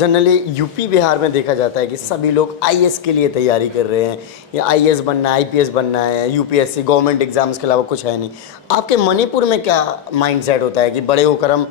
Generally UP Bihar में देखा जाता है कि सभी लोग आईएएस के लिए तैयारी कर रहे हैं या आईएएस बनना है, आईपीएस बनना है, यूपीएससी गवर्नमेंट एग्जाम्स के अलावा कुछ है नहीं। आपके मणिपुर में क्या माइंडसेट होता है कि बड़े होकर हम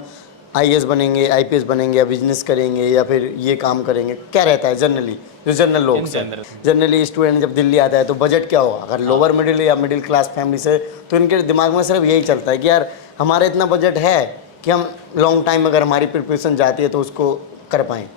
आईएएस बनेंगे, आईपीएस बनेंगे या बिजनेस करेंगे या फिर ये काम करेंगे, क्या रहता है जनरली जो जनरल लोग से? जनरली स्टूडेंट जब दिल्ली आता है तो बजट क्या होगा? अगर लोअर मिडिल या मिडिल क्लास फैमिली से तो इनके दिमाग में सिर्फ यही चलता है कि यार हमारा इतना बजट है कि हम लॉन्ग टाइम अगर हमारी प्रिपरेशन जाती है तो उसको कर पाएँ।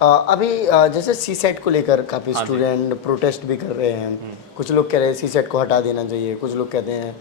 अभी जैसे सी सेट को लेकर काफ़ी स्टूडेंट प्रोटेस्ट भी कर रहे हैं। कुछ लोग कह रहे हैं सी सेट को हटा देना चाहिए, कुछ लोग कहते हैं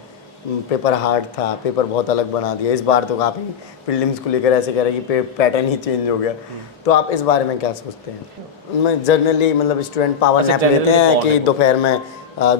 पेपर हार्ड था, पेपर बहुत अलग बना दिया। इस बार तो काफ़ी प्रीलिम्स को लेकर ऐसे कह रहे हैं कि पैटर्न ही चेंज हो गया। तो आप इस बारे में क्या सोचते हैं? मैं जनरली मतलब स्टूडेंट पावर नैप लेते हैं कि दोपहर में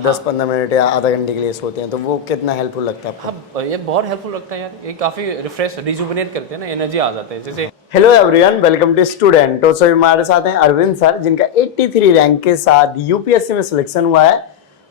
10-15 मिनट या आधा घंटे के लिए सोते हैं, तो वो कितना हेल्पफुल लगता है आपको? हाँ, ये बहुत हेल्पफुल लगता है यार। ये काफ़ी रिफ्रेश रिजुविनेट करते हैं ना, एनर्जी आ जाते हैं जैसे। Hello everyone, welcome to student. तो सभी हमारे साथ हैं अरविंद सर, जिनका 83 रैंक के साथ यूपीएससी में सिलेक्शन हुआ है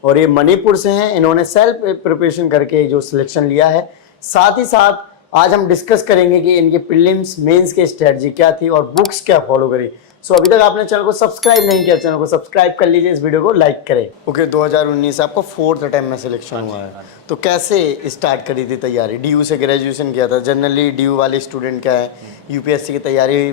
और ये मणिपुर से हैं। इन्होंने सेल्फ प्रिपरेशन करके जो सिलेक्शन लिया है। साथ ही साथ आज हम डिस्कस करेंगे कि इनके प्रीलिम्स मेंस की स्ट्रेटजी क्या थी और बुक्स क्या फॉलो करी। सो अभी तक आपने चैनल को सब्सक्राइब नहीं किया, चैनल को सब्सक्राइब कर लीजिए, इस वीडियो को लाइक करें। ओके, 2019 आपको 4th अटेम्प्ट में सिलेक्शन हुआ है, तो कैसे स्टार्ट करी थी तैयारी? डीयू से ग्रेजुएशन किया था। जनरली डीयू वाले स्टूडेंट क्या है, यूपीएससी की तैयारी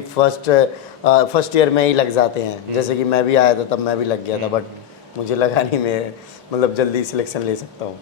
फर्स्ट ईयर में ही लग जाते हैं। जैसे कि मैं भी आया था, तब मैं भी लग गया था, बट मुझे लगा नहीं मैं मतलब जल्दी सिलेक्शन ले सकता हूँ।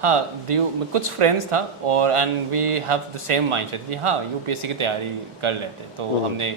हाँ, डीयू कुछ फ्रेंड्स था और and we have the same mindset कि हाँ यूपीएससी की तैयारी कर लेते। तो हमने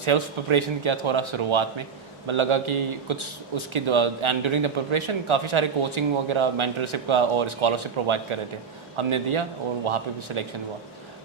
सेल्फ प्रिपरेशन किया थोड़ा शुरुआत में। मैं लगा कि कुछ उसकी एंड ड्यूरिंग द प्रिपरेशन काफ़ी सारे कोचिंग वगैरह मेंटरशिप का और स्कॉलरशिप प्रोवाइड कर रहे थे, हमने दिया और वहाँ पे भी सिलेक्शन हुआ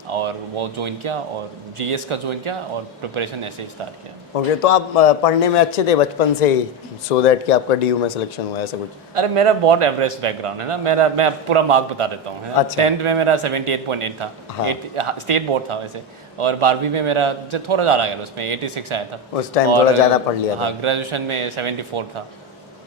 और वो ज्वाइन किया और जीएस का ज्वाइन किया और प्रिपरेशन ऐसे ही स्टार्ट किया। ओके, तो आप पढ़ने में अच्छे थे बचपन से ही, सो दैट कि आपका डीयू में सिलेक्शन हुआ, ऐसा कुछ? अरे मेरा बहुत एवरेज बैकग्राउंड है ना, मैं पूरा मार्क बता देता हूँ। अच्छा। 10th में मेरा 78.8 था। स्टेट बोर्ड था वैसे। और 12वीं में मेरा जो थोड़ा ज़्यादा गया, उसमें 86 आया था। उस टाइम थोड़ा ज़्यादा पढ़ लिया था। हाँ, ग्रेजुएशन में 74 था।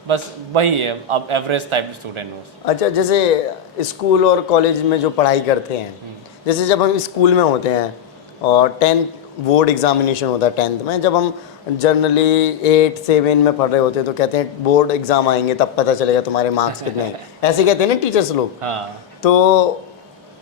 बस वही है, अब एवरेज टाइप स्टूडेंट हूँ। अच्छा, जैसे स्कूल और कॉलेज में जो पढ़ाई करते हैं, जैसे जब हम स्कूल में होते हैं और 10th बोर्ड एग्जामिनेशन होता है 10th में, जब हम जनरली 8 7 में पढ़ रहे होते हैं तो कहते हैं बोर्ड एग्जाम आएंगे तब पता चलेगा तुम्हारे मार्क्स कितने हैं, ऐसे कहते हैं ना टीचर्स लोग। हाँ। तो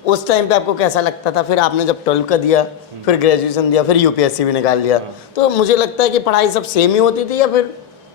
उस टाइम पे आपको कैसा लगता था? फिर आपने जब 12th का दिया, फिर ग्रेजुएशन दिया, फिर यूपीएससी भी निकाल लिया, तो मुझे लगता है कि पढ़ाई सब सेम ही होती थी या फिर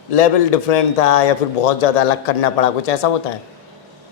लेवल डिफरेंट था या फिर बहुत ज़्यादा अलग करना पड़ा, कुछ ऐसा होता है?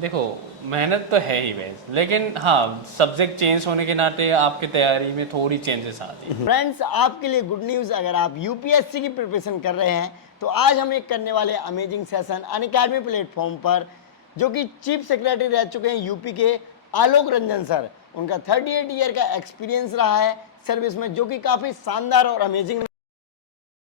देखो, मेहनत तो है ही वैस, लेकिन हाँ सब्जेक्ट चेंज होने के नाते आपकी तैयारी में थोड़ी चेंजेस आती है। फ्रेंड्स, आपके लिए गुड न्यूज़, अगर आप यूपीएससी की प्रिपरेशन कर रहे हैं तो आज हम एक करने वाले अमेजिंग सेशन अनअकैडमी प्लेटफॉर्म पर, जो कि चीफ सेक्रेटरी रह चुके हैं यूपी के आलोक रंजन सर। उनका 38 ईयर का एक्सपीरियंस रहा है सर्विस में, जो कि काफ़ी शानदार और अमेजिंग।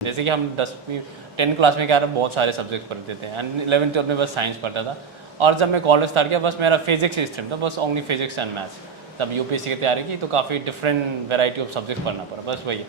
जैसे कि हम 10वीं 10th क्लास में क्या रहा, बहुत सारे सब्जेक्ट पढ़ते थे एंड 11th 12th में बस साइंस पढ़ता था। और जब मैं कॉलेज स्टार्ट किया, बस मेरा फिजिक्स स्ट्रीम था, बस ओनली फिजिक्स एंड मैथ्स। तब यूपीएससी की तैयारी की तो काफ़ी डिफरेंट वैरायटी ऑफ सब्जेक्ट पढ़ना पड़ा, बस वही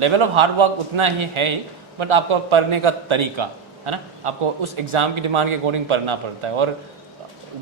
लेवल ऑफ हार्ड वर्क उतना ही है ही, बट आपको पढ़ने का तरीका है ना, आपको उस एग्ज़ाम की डिमांड के अकॉर्डिंग पढ़ना पड़ता है और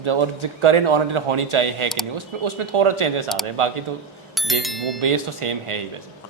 जो करेंट ऑनर होनी चाहिए है कि नहीं, उसमें थोड़ा चेंजेस आ हैं, बाकी तो वो बेस तो सेम है ही वैसे।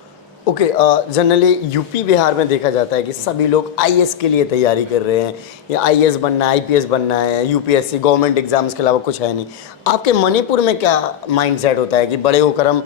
ओके, जनरली यूपी बिहार में देखा जाता है कि सभी लोग आईएएस के लिए तैयारी कर रहे हैं या आईएएस बनना है, आईपीएस बनना है, यूपीएससी गवर्नमेंट एग्जाम्स के अलावा कुछ है नहीं। आपके मणिपुर में क्या माइंडसेट होता है कि बड़े होकर हम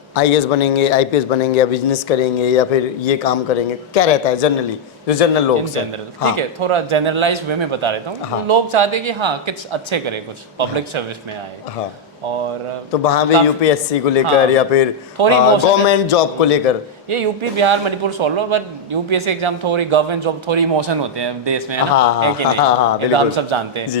आईएएस बनेंगे, आईपीएस बनेंगे, या बिजनेस करेंगे, या फिर ये काम करेंगे, क्या रहता है जनरली जो जनरल लोग इन हैं? जनरल ठीक है, थोड़ा जनरलाइज वे में बता देता हूँ। तो लोग चाहते हैं कि हाँ कुछ अच्छे करें, कुछ पब्लिक सर्विस में आए। हाँ, और तो वहाँ भी काफी- यूपीएससी को लेकर हाँ, या फिर थोड़ी motion है। गवर्नमेंट जॉब को लेकर? ये यूपी बिहार मणिपुर सोल लो, बट यूपीएससी एग्जाम थोड़ी, गवर्नमेंट जॉब थोड़ी इमोशन होते हैं देश में, है ना? हाँ, है कि हाँ, नहीं? हाँ, हाँ, ये तो हम बिल्कुल। सब जानते जी।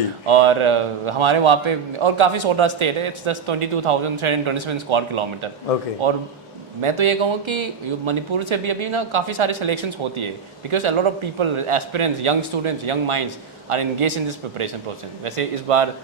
हैं। और हमारे वहाँ पे और काफ़ी छोटा स्टेट है, it's just 22,327 square kilometre. Okay. और मैं तो ये कहूँ कि मणिपुर से भी अभी ना काफ़ी सारे सिलेक्शंस होती है, because a lot of people, aspirants, young students, young minds are engage in this preparation process. वैसे इस बार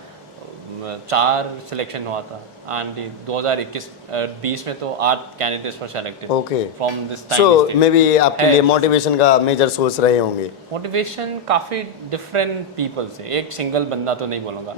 4 सिलेक्शन हुआ था, एंड 2021-20 में तो 8 candidates were selected okay, from this so time. May be आपके है। लिए मोटिवेशन का मेजर सोर्स रहे होंगे। मोटिवेशन काफ़ी डिफरेंट पीपल से, एक सिंगल बंदा तो नहीं बोलूँगा।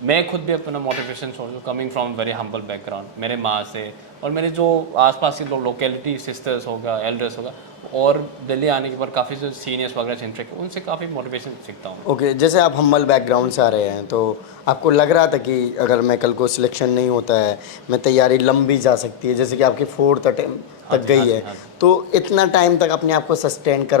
मैं खुद भी अपना मोटिवेशन सोर्स हूँ, coming from very humble background. मेरे माँ से और मेरे जो आसपास के लोकेलिटी, सिस्टर्स होगा, एल्डर्स होगा, और दिल्ली आने के बाद काफ़ी जो सीनियर्स वगैरह से इंटरेक्ट, उनसे काफ़ी मोटिवेशन सीखता हूँ। ओके, जैसे आप हम्बल बैकग्राउंड से आ रहे हैं, तो आपको लग रहा था कि अगर मैं कल को सिलेक्शन नहीं होता है, मैं तैयारी लंबी जा सकती है, जैसे कि आपकी 4th अटेम्प्ट तक गई है, तो इतना टाइम तक अपने आप को सस्टेन कर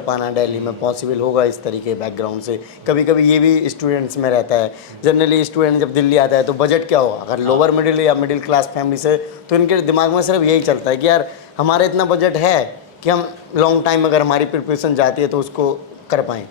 पाना दिल्ली में पॉसिबल होगा इस तरीके बैकग्राउंड से? कभी कभी ये भी स्टूडेंट्स में रहता है, जनरली स्टूडेंट जब दिल्ली आता है तो बजट क्या होगा, अगर लोअर मिडिल या मिडिल क्लास फैमिली से, तो इनके दिमाग में सिर्फ यही चलता है कि यार हमारा इतना बजट है कि हम लॉन्ग टाइम अगर हमारी प्रिपरेशन जाती है तो उसको कर पाएँ।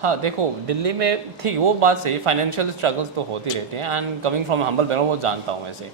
हाँ देखो, दिल्ली में ठीक वो बात सही, फाइनेंशियल स्ट्रगल्स तो होती रहती हैं, and coming from humble background वो जानता हूँ वैसे।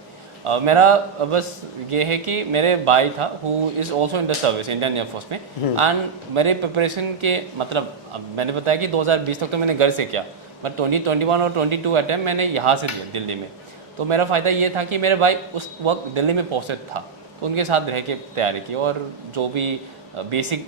मेरा बस ये है कि मेरे भाई था who is also in the service Indian air force में, एंड मेरे प्रिपरेशन के मतलब, अब मैंने बताया कि 2020 तक तो मैंने घर से किया, बट 2021 और 22 अटैम्प्ट मैंने यहाँ से दिया दिल्ली में। तो मेरा फ़ायदा ये था कि मेरे भाई उस वक्त दिल्ली में पोस्टेड था, तो उनके साथ रह के तैयारी की, और जो भी बेसिक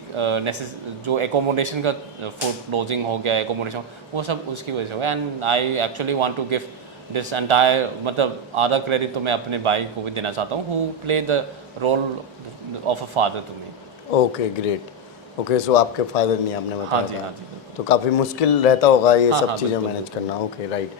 जो एकोमोडेशन का, फूड लॉजिंग हो गया, एकोमोडेशन, वो सब उसकी वजह से हो गया। And I actually want to give this entire, मतलब आधा क्रेडिट तो मैं अपने भाई को भी देना चाहता हूँ, who play the role of a father to me. Okay, great. Okay, so आपके फादर नहीं, आपने हाँ बताया जी, था। हाँ जी। तो काफ़ी मुश्किल रहता होगा ये हाँ, सब हाँ, चीज़ें बिल्कुल, मैनेज करना। Okay, right.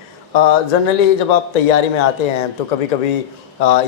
जनरली जब आप तैयारी में आते हैं तो कभी कभी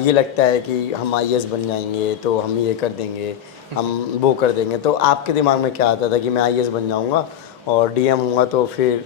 ये लगता है कि हम आईएएस बन जाएंगे तो हम ये कर देंगे, हम वो कर देंगे, तो आपके दिमाग में क्या आता था कि मैं आईएएस बन जाऊंगा और डीएम होऊंगा तो फिर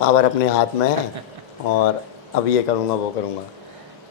पावर अपने हाथ में है और अब ये करूंगा वो करूंगा?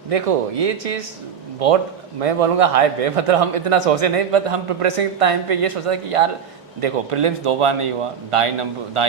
देखो ये चीज़ बहुत, मैं बोलूँगा हाइप है, मतलब हम इतना सोचे नहीं, बट हम प्रिपरेशन टाइम पे ये सोचा कि यार देखो प्रीलिम्स 2 बार नहीं हुआ, 2.5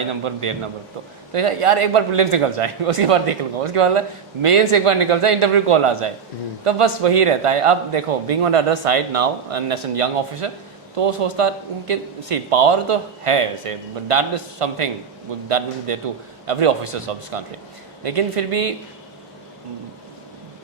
नंबर 1.5 नंबर, तो यार एक बार प्रीलिम्स निकल जाए उसके बाद देख लूँगा, उसके बाद मेंस एक बार निकल जाए, इंटरव्यू कॉल आ जाए, तो बस वही रहता है। अब देखो being on the other side now and as an young officer, तो सोचता उनके सी पावर तो है वैसे, but that is something that will there to every officers of this country, लेकिन फिर भी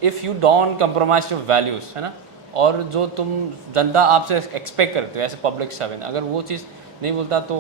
if you don't compromise your values, है ना, और जो तुम जनता आपसे एक्सपेक्ट करते हो एज ए पब्लिक सर्वेंट, अगर वो चीज़ नहीं बोलता तो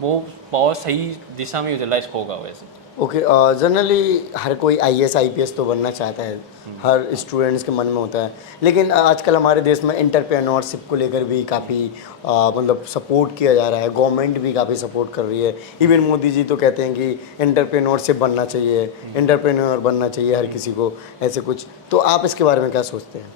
वो पावर सही दिशा में यूटिलाइज होगा वैसे। ओके, जनरली हर कोई आईएएस आईपीएस तो बनना चाहता है, हर स्टूडेंट्स के मन में होता है, लेकिन आजकल हमारे देश में एंटरप्रेन्योरशिप को लेकर भी काफ़ी मतलब सपोर्ट किया जा रहा है, गवर्नमेंट भी काफ़ी सपोर्ट कर रही है। इवन मोदी जी तो कहते हैं कि एंटरप्रेन्योरशिप बनना चाहिए, एंटरप्रेन्योर बनना चाहिए हर किसी को, ऐसे कुछ। तो आप इसके बारे में क्या सोचते हैं?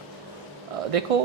देखो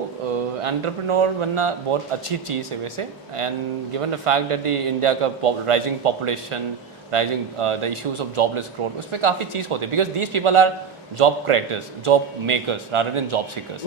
एंटरप्रेन्योर बनना बहुत अच्छी चीज़ है वैसे, and given the fact that India का rising population, rising the issues of jobless growth, उसमें काफ़ी चीज़ होती है, because these people are job creators, job makers rather than job seekers.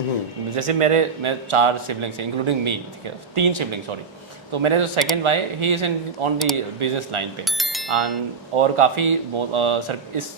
जैसे मैं 4 सिबलिंग्स हैं इंक्लूडिंग मी, ठीक है, 3 सिबलिंग सॉरी, तो मेरे जो सेकंड भाई he is in on the business line पे, एंड और काफ़ी इस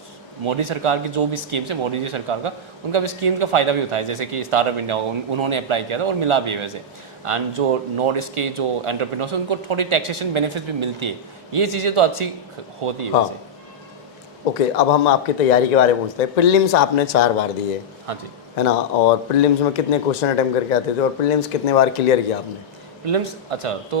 मोदी सरकार की जो भी स्कीम्स है, मोदी जी सरकार का, उनका भी स्कीम का फ़ायदा भी उठाया, जैसे कि स्टार्टअप इंडिया उन्होंने अप्लाई किया था और मिला भी है वैसे, एंड जो नॉर्थ ईस्ट के जो एंटरप्रेन्योर्स हैं उनको थोड़ी टैक्सेशन बेनिफिट भी मिलती है, ये चीज़ें तो अच्छी होती है वैसे। ओके, अब हम आपकी तैयारी के बारे में पूछते हैं। प्रीलिम्स आपने 4 बार दिए, हाँ जी। है ना, और प्रीलिम्स में कितने क्वेश्चन अटेम्प्ट करके आते थे और प्रीलिम्स कितने बार क्लियर किया आपने? प्रीलिम्स, अच्छा तो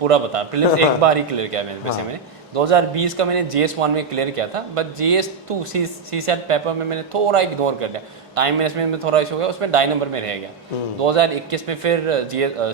पूरा बता, प्रीलिम्स एक बार ही क्लियर किया मैंने वैसे। मैंने 2020 का मैंने GS1 में क्लियर किया था, बट GS2 CSAT पेपर में मैंने थोड़ा इग्नोर कर दिया, टाइम मैनेजमेंट में थोड़ा इशू हो गया, उसमें 2.5 नंबर में रह गया। 2021 में फिर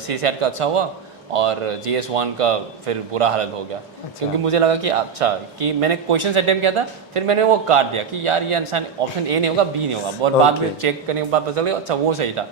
CSAT का अच्छा हुआ, और GS1 का फिर बुरा हालत हो गया। क्योंकि मुझे लगा कि अच्छा कि मैंने क्वेश्चन अटेम्प्ट किया था, फिर मैंने वो काट दिया कि यार ये आंसर ऑप्शन ए नहीं होगा, बी नहीं होगा। और बाद में चेक करने के बाद पता चला अच्छा वो सही था।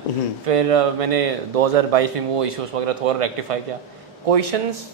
फिर मैंने 2022 में वो इश्यूज वगैरह थोड़ा रेक्टिफाई किया। क्वेश्चंस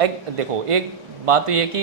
एक देखो, एक बात तो ये कि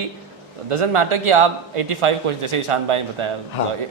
डजेंट मैटर कि आप 85 क्वेश्चन, जैसे ईशान भाई ने बताया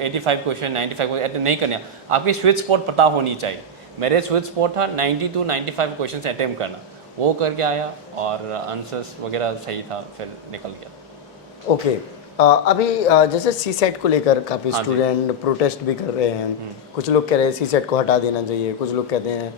85 क्वेश्चन 95 क्वेश्चन नहीं करने, आपकी स्वीट स्पॉट पता होनी चाहिए। मेरे स्वीट स्पॉट था 90 to 95 क्वेश्चन अटेम्प्ट करना, वो करके आया और आंसर्स वगैरह सही था, फिर निकल गया। ओके। अभी जैसे सी सेट को लेकर काफ़ी स्टूडेंट प्रोटेस्ट भी कर रहे हैं। कुछ लोग कह रहे हैं सी सेट को हटा देना चाहिए, कुछ लोग कहते हैं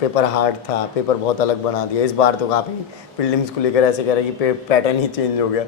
पेपर हार्ड था, पेपर बहुत अलग बना दिया। इस बार तो काफ़ी प्रीलिम्स को लेकर ऐसे कह रहे हैं कि पैटर्न ही चेंज हो गया।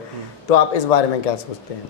तो आप इस बारे में क्या सोचते हैं?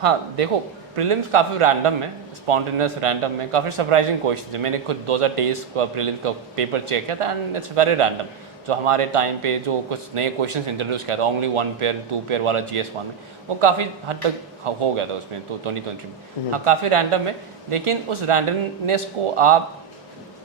हाँ देखो, प्रीलिम्स काफ़ी रैंडम है, स्पॉन्टेनियस रैंडम में, काफ़ी सरप्राइजिंग क्वेश्चन है। मैंने खुद 2023 का प्रीलिम्स का पेपर चेक किया था एंड इट्स वेरी रैंडम। जो हमारे टाइम पे जो कुछ नए क्वेश्चन इंट्रोड्यूस किया था, ओनली 1 पेयर 2 पेयर वाला GS1 में, वो काफ़ी हद तक हो गया था उसमें तो 2020 में। हाँ काफ़ी रैंडम है, लेकिन उस रैंडमनेस को आप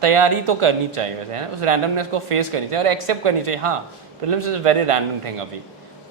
तैयारी तो करनी चाहिए वैसे, है ना, उस रैंडमनेस को फेस करनी चाहिए और एक्सेप्ट करनी चाहिए। हाँ prelims is very random thing अभी,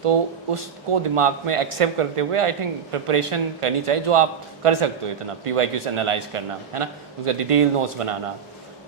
तो उसको दिमाग में एक्सेप्ट करते हुए आई थिंक प्रिपरेशन करनी चाहिए जो आप कर सकते हो। इतना PYQs एनालाइज करना, है ना, उसका डिटेल नोट्स बनाना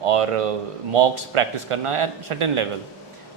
और मॉक्स प्रैक्टिस करना एट सर्टेन लेवल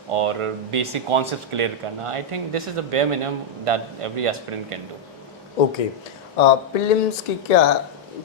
और बेसिक कॉन्सेप्ट क्लियर करना। I think this is the bare minimum that every aspirant can do. Okay. Prelims की क्या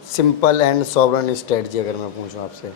सिंपल एंड सॉवरन स्ट्रेटजी अगर मैं पूछूं आपसे?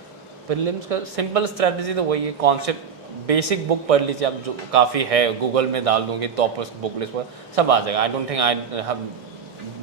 प्रीलिम्स का सिंपल स्ट्रैटेजी तो वही है, कॉन्सेप्ट बेसिक बुक पढ़ लीजिए आप, जो काफ़ी है, गूगल में डाल दूँगी टॉपर्स बुक लिस्ट पर सब आ जाएगा। I don't think I have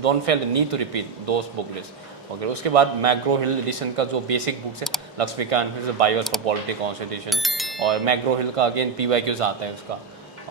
don't feel the need to repeat those book list. Okay, उसके बाद मैग्रो हिल एडिशन का जो बेसिक बुक्स है, लक्ष्मीकांत बायोस फॉर पॉलिटी कॉन्स्टिट्यूशन, और मैग्रो हिल का अगेन PYQs आता है उसका,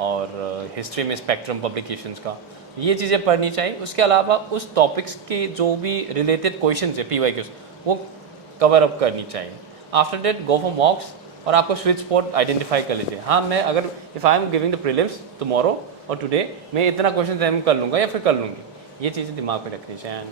और हिस्ट्री में स्पेक्ट्रम पब्लिकेशंस का, ये चीज़ें पढ़नी चाहिए। उसके अलावा उस टॉपिक्स के जो भी रिलेटेड क्वेश्चन है PYQs, वो कवर अप करनी चाहिए। आफ्टर दैट गो फॉर मॉक्स और आपको स्वीट स्पॉट आइडेंटिफाई कर लीजिए। हाँ मैं अगर if I am giving the prelims tomorrow और टुडे, मैं इतना क्वेश्चन अटेम्प्ट कर लूँगा या फिर कर लूँगी, ये चीज़ें दिमाग में रखनी चाहिए।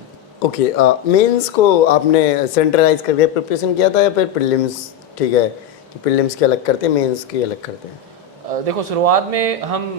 ओके। मेंस को आपने सेंट्रलाइज करके प्रिपरेशन किया था या फिर प्रीलिम्स ठीक है कि प्रीलिम्स की अलग करते हैं मेंस की अलग करते हैं? देखो शुरुआत में हम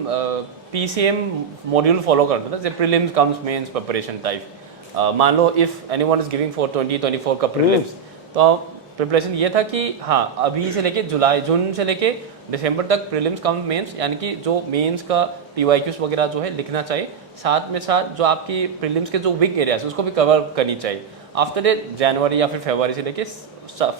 PCM मॉड्यूल फॉलो करते थे, जैसे prelims cums mains preparation type. मान लो if anyone is giving for 2024 का प्रीलिम्स, तो प्रिपरेशन ये था कि हाँ अभी से लेके जून से लेके दिसंबर तक प्रीलिम्स कम मेंस, यानी कि जो मेंस का PYQs वगैरह जो है लिखना चाहिए, साथ में साथ जो आपकी प्रीलिम्स के जो वीक एरियाज उसको भी कवर करनी चाहिए। आफ्टर डेट जनवरी या फिर फरवरी से लेके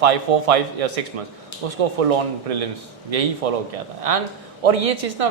5 या 6 मंथ्स उसको फुल ऑन प्रीलिम्स यही फॉलो किया था। एंड और ये चीज़ ना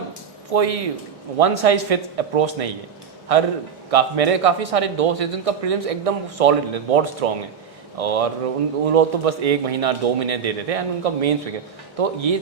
कोई वन साइज फिट अप्रोच नहीं है। मेरे काफ़ी सारे दोस्त हैं जिनका प्रीलिम्स एकदम सॉलिड है, बहुत स्ट्रॉन्ग है, और उन लोग तो बस 1 महीना 2 महीने दे देते हैं एंड उनका मेंस फिगर। तो ये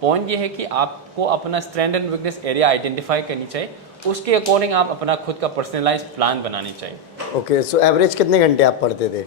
पॉइंट ये है कि आपको अपना strength and weakness area identify करनी चाहिए, उसके अकॉर्डिंग आप अपना खुद का पर्सनलाइज प्लान बनानी चाहिए। ओके। सो एवरेज कितने घंटे आप पढ़ते थे?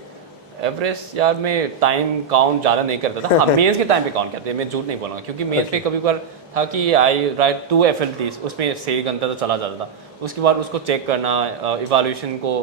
एवरेज यार मैं टाइम काउंट ज़्यादा नहीं करता था। हाँ मेंस के टाइम पे काउंट करते, मैं झूठ नहीं बोलूँगा, क्योंकि मेंस पे कभी बार था कि आई राइट 2 FLTs, उसमें 6 घंटा तो चला जाता था। उसके बाद उसको चेक करना, इवैल्यूएशन को,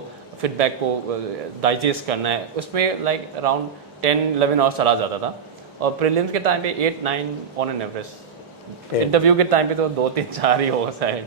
फीडबैक को डाइजेस्ट करना है, उसमें लाइक अराउंड 10-11 आवर्स चला जाता था। और प्रीलिम्स के टाइम पे 8-9 ऑन एन एवरेज। इंटरव्यू के टाइम पे तो 2-3-4 ही होगा शायद।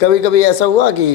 कभी कभी ऐसा हुआ कि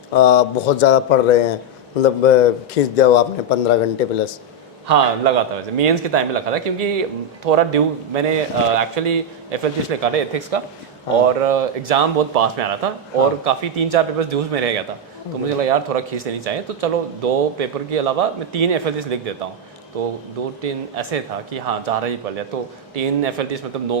बहुत ज़्यादा पढ़ रहे हैं, मतलब खींच दिया हो आपने 15 घंटे प्लस? हाँ लगा था, वैसे मेंस के टाइम पे लगा था, क्योंकि थोड़ा ड्यू मैंने एक्चुअली FLTs लिखा था एथिक्स का, और एग्ज़ाम बहुत पास में आ रहा था और काफ़ी 3-4 पेपर्स ड्यूज में रह गया था। तो मुझे लगा यार थोड़ा खींच लेनी चाहिए, तो चलो 2 पेपर के अलावा मैं 3 FLTs लिख देता हूँ। तो 2-3 ऐसे था कि हाँ ज़्यादा ही पढ़ लिया, तो 3 FLTs मतलब 9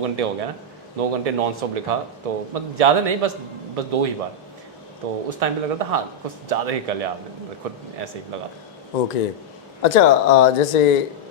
घंटे हो गया ना, 9 घंटे नॉन स्टॉप लिखा, तो मतलब ज़्यादा नहीं, बस 2 ही बार। तो उस टाइम पे लग रहा था हाँ कुछ ज़्यादा ही कर लिया आपने, खुद ऐसे ही लगा था। ओके। अच्छा, जैसे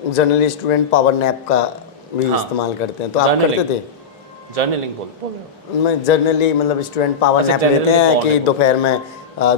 जनरली स्टूडेंट पावर नैप का भी इस्तेमाल करते हैं, तो आप करते थे? जर्नलिंग बोल रहे हो? मैं जनरली मतलब स्टूडेंट पावर अच्छा, नैप लेते generally हैं power कि nap दोपहर में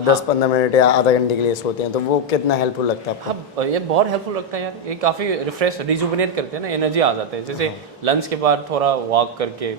10-15 मिनट या आधा घंटे के लिए सोते हैं, तो वो कितना हेल्पफुल लगता है आपको? हाँ ये बहुत हेल्पफुल लगता है यार, ये काफ़ी रिफ्रेश रिजुविनेट करते हैं ना, एनर्जी आ जाता है। जैसे लंच के बाद थोड़ा वॉक करके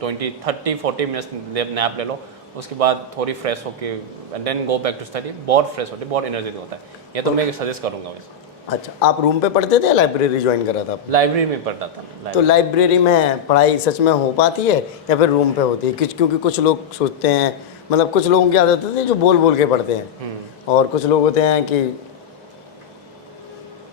20-30-40 मिनट्स नैप ले लो, उसके बाद थोड़ी फ्रेश होके and then go back to study, बहुत फ्रेश होती है, बहुत एनर्जी होता है। ये तो मैं सजेस्ट करूँगा वैसे। अच्छा, आप रूम पे पढ़ते थे या लाइब्रेरी ज्वाइन करा था आपने? लाइब्रेरी में पढ़ता था मैं, तो लाइब्रेरी में पढ़ाई सच में हो पाती है या फिर रूम पे होती है? क्योंकि कुछ लोग सोचते हैं, मतलब कुछ लोगों की आदत होती है जो बोल बोल के पढ़ते हैं, और कुछ लोग होते हैं कि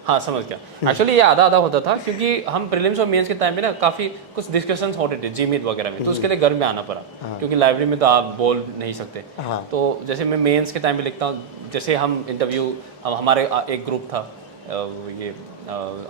हाँ समझ गया। एक्चुअली ये आधा आधा होता था, क्योंकि हम प्रीलिम्स और मेंस के टाइम पे ना काफ़ी कुछ डिस्कशंस होते थे जीमीट वगैरह में, तो उसके लिए घर में आना पड़ा, क्योंकि लाइब्रेरी में तो आप बोल नहीं सकते। हाँ। तो जैसे मैं मेंस के टाइम पे लिखता हूँ, जैसे हम इंटरव्यू, हमारे एक ग्रुप था ये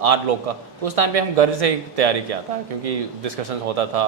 8 लोग का, तो उस टाइम पे हम घर से ही तैयारी किया था, क्योंकि डिस्कशंस होता था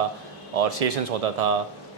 और सेशंस होता था।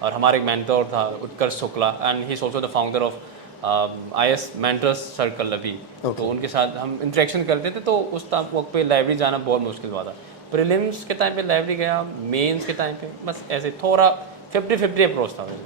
और हमारे एक मेंटर था Utkarsh Shukla, and he is also the founder of IS mentors circle अभी। तो उनके साथ हम इंटरेक्शन करते थे, तो उस वक्त पे लाइब्रेरी जाना बहुत मुश्किल हुआ था। प्रीलिम्स के टाइम पे लाइब्रेरी गया, मेंस के टाइम पे बस ऐसे थोड़ा 50-50 अप्रोच था मेरा।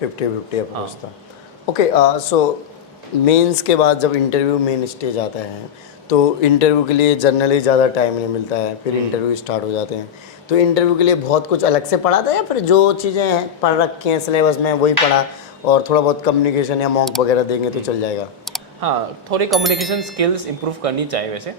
50-50 अप्रोच था। ओके, सो मेंस के बाद जब इंटरव्यू मेन स्टेज आता है, तो इंटरव्यू के लिए जनरली ज़्यादा टाइम नहीं मिलता है, फिर इंटरव्यू स्टार्ट हो जाते हैं। तो इंटरव्यू के लिए बहुत कुछ अलग से पढ़ा था या फिर जो चीज़ें हैं पढ़ रखी हैं सिलेबस में वही पढ़ा, और थोड़ा बहुत कम्युनिकेशन या मॉक वगैरह देंगे तो चल जाएगा? हाँ, थोड़ी कम्युनिकेशन स्किल्स इंप्रूव करनी चाहिए वैसे,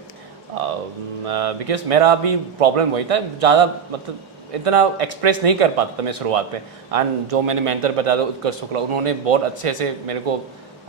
बिकॉज मेरा अभी प्रॉब्लम वही था, ज़्यादा मतलब इतना एक्सप्रेस नहीं कर पाता था मैं शुरुआत पे। एंड जो मैंने मेंटर बताया था उत्कर्ष शुक्ला, उन्होंने बहुत अच्छे से मेरे को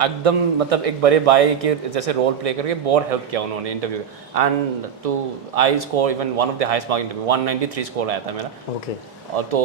एकदम मतलब एक बड़े भाई के जैसे रोल प्ले करके बहुत हेल्प किया उन्होंने इंटरव्यू। एंड तो I score even one of the highest mark interview, 193 score आया था मेरा। ओके। और तो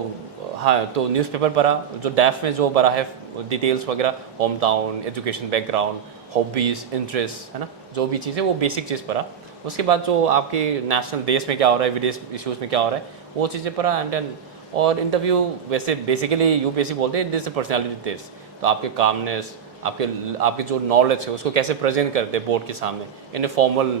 हाँ, तो न्यूज़पेपर पढ़ा, जो डैफ में जो भरा है डिटेल्स वगैरह, home town, education background, hobbies, interest, है ना, जो भी चीज़ है वो बेसिक चीज़ पढ़ा। उसके बाद जो आपके नेशनल देश में क्या हो रहा है, विदेश इश्यूज़ में क्या हो रहा है, वो चीज़ें पढ़ा। एंड देन और इंटरव्यू वैसे बेसिकली यूपीएससी बोलते हैं दिस पर्सनैलिटी टेस्ट, तो आपके कामनेस, आपके जो नॉलेज है उसको कैसे प्रेजेंट करते हैं बोर्ड के सामने इन ए फॉर्मल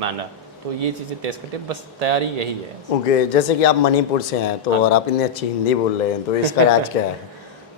मैनर, तो ये चीज़ें टेस्ट करते हैं, बस तैयारी यही है। ओके, जैसे कि आप मणिपुर से हैं तो और आप इतनी अच्छी हिंदी बोल रहे हैं, तो इसका राज क्या है?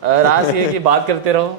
राज ये है कि बात करते रहो,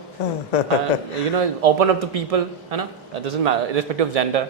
you know, open up to people, है ना, doesn't matter irrespective of gender,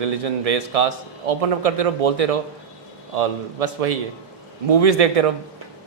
religion, race, caste, open up करते रहो, बोलते रहो, और बस वही है। मूवीज़ देखते रहो,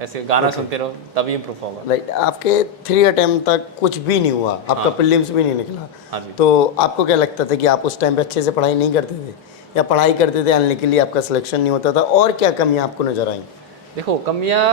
ऐसे गाना सुनते रहो, तभी इम्प्रूव होगा। लाइक आपके 3 अटेम्प्ट तक कुछ भी नहीं हुआ, आपका प्रीलिम्स भी नहीं निकला, हाँ जी। तो आपको क्या लगता था कि आप उस टाइम पे अच्छे से पढ़ाई नहीं करते थे, या पढ़ाई करते थे अनलिकली आपका सिलेक्शन नहीं होता था, और क्या कमियां आपको नजर आई? देखो कमियाँ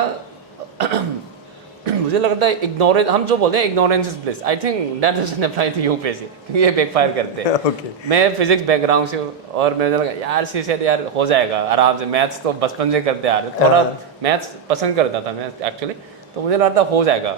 मुझे लगता है इग्नोरेंस, हम जो बोलते हैं ignorance is bliss, I think that doesn't apply to UPSC, क्योंकि ये बैकफायर करते हैं। ओके। मैं फिजिक्स बैकग्राउंड से हूँ, और मुझे लगा यार सीसे यार हो जाएगा आराम से, मैथ्स तो बचपन से करते आ रहे, थोड़ा मैथ्स पसंद करता था मैं एक्चुअली, तो मुझे लगता हो जाएगा।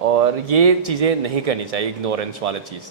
और ये चीज़ें नहीं करनी चाहिए, इग्नोरेंस वाली चीज़।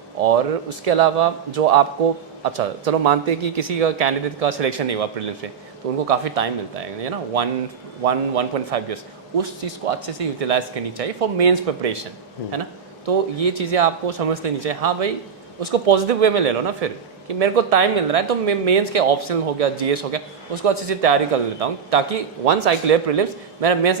और उसके अलावा जो आपको, अच्छा चलो मानते हैं कि किसी का कैंडिडेट का सिलेक्शन नहीं हुआ प्रीलिम्स में, तो उनको काफ़ी टाइम मिलता है ना, 1.5 ईयर्स, उस चीज़ को अच्छे से यूटिलाइज करनी चाहिए फॉर मेंस प्रिपरेशन, है ना। तो ये चीज़ें आपको समझ लेनी चाहिए। हाँ भाई, उसको पॉजिटिव वे में ले लो ना, फिर कि मेरे को टाइम मिल रहा है तो मैं मेंस के ऑप्शनल हो गया, जीएस हो गया, उसको अच्छे से तैयारी कर लेता हूँ, ताकि वंस आई क्लियर प्रीलिम्स मेरा मेंस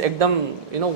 एकदम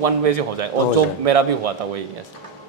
वन वे से हो जाए, और जो मेरा भी हुआ था वही।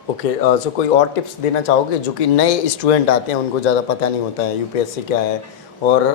ओके, सो कोई और टिप्स देना चाहोगे जो कि नए स्टूडेंट आते हैं उनको ज़्यादा पता नहीं होता है यूपीएससी क्या है, और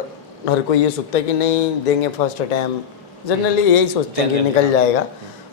हर कोई ये सोचता है कि नहीं देंगे फर्स्ट अटैम्प्ट, जनरली यही सोचते हैं कि निकल जाएगा,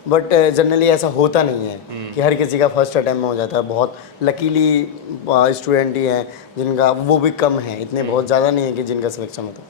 बट जनरली ऐसा होता नहीं है कि हर किसी का फर्स्ट अटैम्प्ट में हो जाता है। बहुत लकीली स्टूडेंट ही हैं जिनका, वो भी कम है, इतने बहुत ज़्यादा नहीं है कि जिनका सिलेक्शन होता है।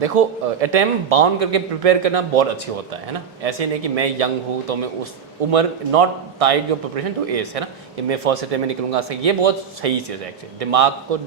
देखो अटेम्प्ट बाउंड करके प्रिपेयर करना बहुत अच्छी होता है ना, ऐसे नहीं कि मैं यंग हूँ तो मैं उस उम्र, not tied your preparation to age, है ना, कि मैं फर्स्ट अटेम्प्ट में निकलूंगा से, ये बहुत सही चीज़ है एक्चुअली, दिमाग को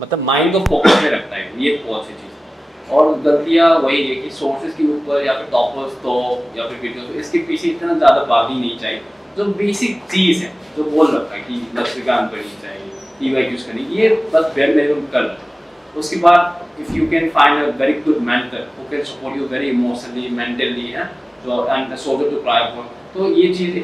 मतलब माइंड को फोकस में रखता है, ये बहुत सी चीज़। और गलतियाँ वही है कि सोर्सेज के ऊपर या फिर टॉपर्स तो या फिर वीडियोस, इसके पीछे इतना ज़्यादा भागनी नहीं चाहिए। जो बेसिक चीज़ है जो बोल रखा है कि लक्ष्यगान करनी चाहिए, ईवाईक्यूज करनी, ये बस बेर मिनिमम कर लो। उसके बाद if you can find a very good mentor who can support you very emotionally, mentally, है जो, and shoulder to cry for, तो ये चीज़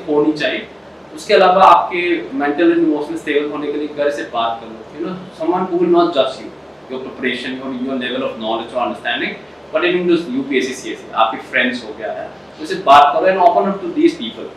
होनी चाहिए। उसके अलावा आपके मेंटल एंड इमोशनल स्टेबल होने के लिए घर से बात कर लो, you know, someone who will not जज यू, योर प्रिपरेशन और योर लेवल ऑफ नॉलेज और understanding, but even this UPSC CSC, आपके फ्रेंड्स हो गया है, उससे बात करो and open up to these people.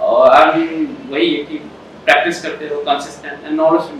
And वही है कि प्रैक्टिस करते रहो, कंसिस्टेंट, एंड नॉलेज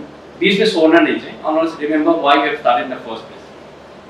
बीच में छोड़ना नहीं चाहिए, और knowledge remember why you have started in the first place,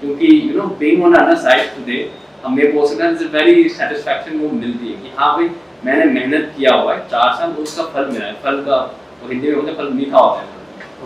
क्योंकि you know being on other side today, हम ये बोल सकते हैं इट्स अ वेरी सैटिस्फैक्शन वो मिलती है कि हाँ भाई मैंने मेहनत किया हुआ है 4 साल, उसका फल मिला है, फल का वो हिंदी में बोलते हैं फल मीठा होता है।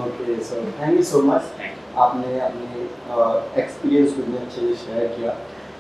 Okay sir, thank you so much. Thank you. आपने अपने एक्सपीरियंस को इतने अच्छे से शेयर किया।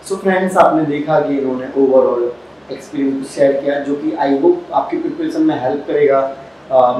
सो फ्रेंड्स, आपने देखा कि इन्होंने ओवरऑल एक्सपीरियंस को शेयर किया, जो कि आई होप आपकी प्रिपरेशन में हेल्प करेगा।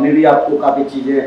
मे भी आपको काफ़ी चीज़ें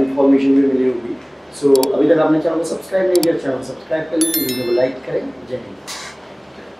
इंफॉर्मेशन भी मिली होगी। सो अभी तक आपने चैनल को सब्सक्राइब नहीं किया, चैनल को सब्सक्राइब कर लीजिए, वीडियो को लाइक करें। जय हिंद।